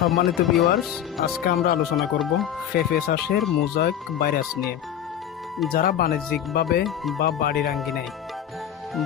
সম্মানিত ভিউয়ার্স, আজকে আমরা আলোচনা করব পেঁপে চাষের মোজাইক ভাইরাস নিয়ে। যারা বাণিজ্যিকভাবে বা বাড়ির আঙ্গিনায়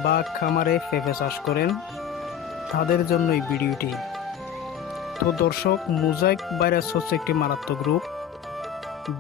বা খামারে পেঁপে চাষ করেন তাদের জন্য এই ভিডিওটি। তো দর্শক, মোজাইক ভাইরাস হচ্ছে একটি মারাত্মক রোগ,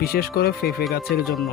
বিশেষ করে পেঁপে গাছের জন্য।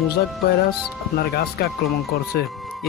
মোজাইক ভাইরাস আপনার গাছকে আক্রমণ করছে।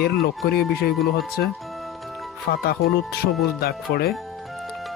এর লক্ষণীয় বিষয়গুলো হচ্ছে পাতা হলুদ সবুজ দাগ পড়ে,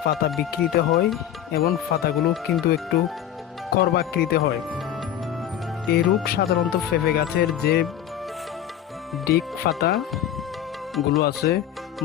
পাতা বিকৃত হয় এবং পাতাগুলো কিন্তু একটু করবাকৃত হয়। এই রোগ সাধারণত পেঁপে গাছের যে ডিক পাতাগুলো আছে,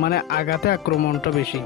মানে আগাতে আক্রমণটা বেশি।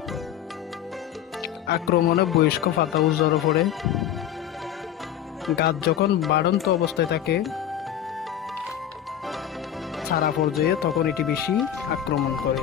আক্রমণে বয়স্ক পাতাও জ্বরে পড়ে। গাছ যখন বাড়ন্ত অবস্থায় থাকে, চারা পর্যায়ে, তখন এটি বেশি আক্রমণ করে।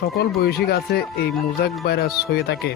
সকল বয়সী গাছে এই মোজাইক ভাইরাস হয়ে থাকে।